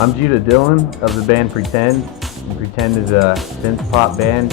I'm Judah Dillon of the band Pretend. And Pretend is a synth pop band.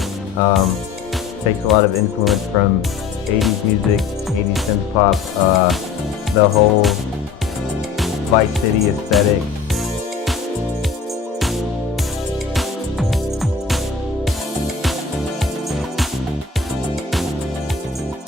Takes a lot of influence from 80s music, 80s synth pop, the whole Vice City aesthetic.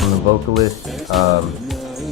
I'm the vocalist,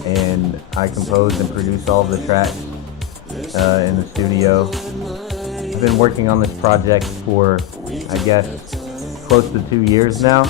and I composed and produced all of the tracks in the studio. I've been working on this project for, I guess, close to 2 years now.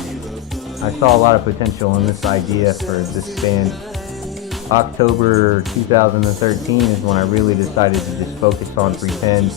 I saw a lot of potential in this idea for this band. October 2013 is when I really decided to just focus on Pretend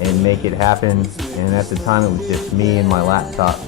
and make it happen. And at the time it was just me and my laptop.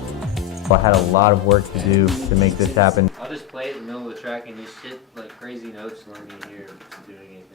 So I had a lot of work to do to make this happen. I'll just play it in the middle of the track and just hit like crazy notes and let me hear doing anything.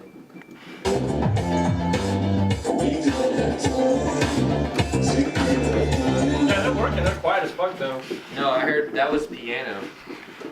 Yeah, they're working. They're quiet as fuck though. No, I heard that was piano.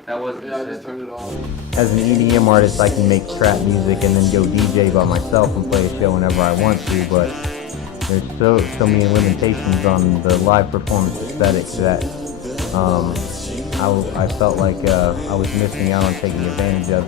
That wasn't. Yeah, I just turned it off. As an EDM artist, I can make trap music and then go DJ by myself and play a show whenever I want to, but there's so many limitations on the live performance aesthetics that I felt like I was missing out on taking advantage of.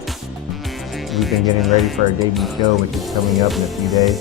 We've been getting ready for our debut show, which is coming up in a few days,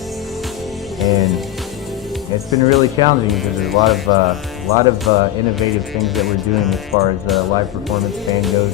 and it's been really challenging because there's a lot of innovative things that we're doing as far as live performance band goes.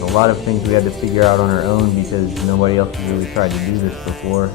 A lot of things we had to figure out on our own because nobody else has really tried to do this before.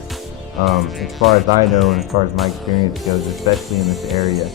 As far as I know and as far as my experience goes, especially in this area.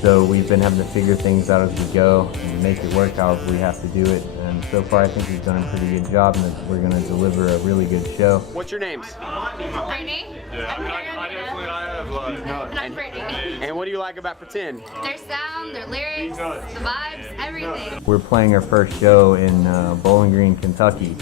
So we've been having to figure things out as we go and make it work however we have to do it. And so far I think we've done a pretty good job and that we're going to deliver a really good show. What's your names? Brittany. Yeah, I have And I'm Brittany. And what do you like about Pretend? Their sound, their lyrics, the vibes, everything. We're playing our first show in Bowling Green, Kentucky,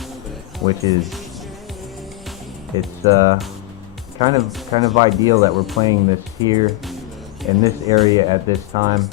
which is kind of ideal that we're playing this here in this area at this time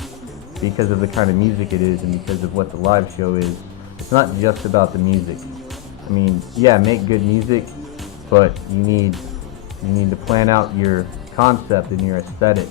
because of the kind of music it is and because of what the live show is. It's not just about the music. I mean, yeah, make good music, but you need to plan out your concept and your aesthetic,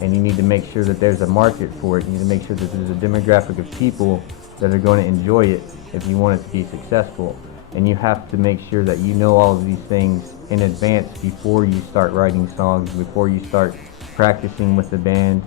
and you need to make sure that there's a market for it. You need to make sure that there's a demographic of people that are going to enjoy it if you want it to be successful. And you have to make sure that you know all of these things in advance before you start writing songs, before you start practicing with the band.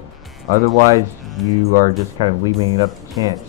Otherwise, you are just kind of leaving it up to chance.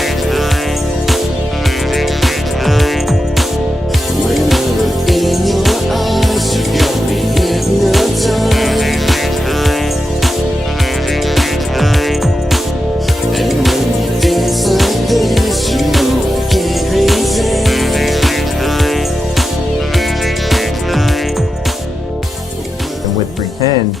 With Pretend,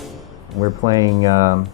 we're playing a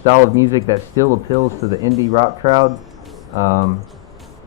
style of music that still appeals to the indie rock crowd,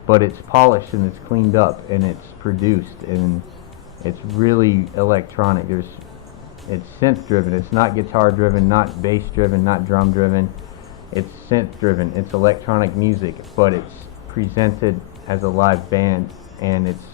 but it's polished and it's cleaned up and it's produced and it's really electronic. It's synth driven. It's not guitar driven, not bass driven, not drum driven. It's synth driven. It's electronic music, but it's presented as a live band, and it's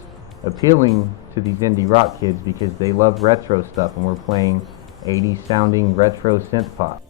appealing to these indie rock kids because they love retro stuff, and we're playing 80s sounding retro synth pop.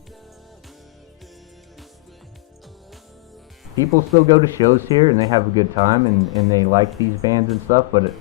People still go to shows here and they have a good time and they like these bands and stuff, but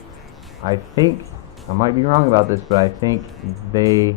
I think, I might be wrong about this, but I think they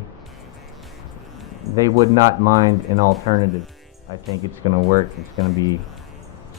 would not mind an alternative. I think it's going to work, it's going to be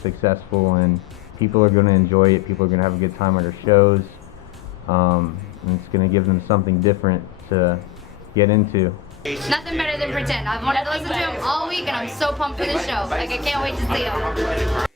successful, and people are going to enjoy it, people are going to have a good time at our shows, and it's going to give them something different to get into. Nothing better than Pretend. I've wanted to listen to them all week and I'm so pumped for the show. Like, I can't wait to see them.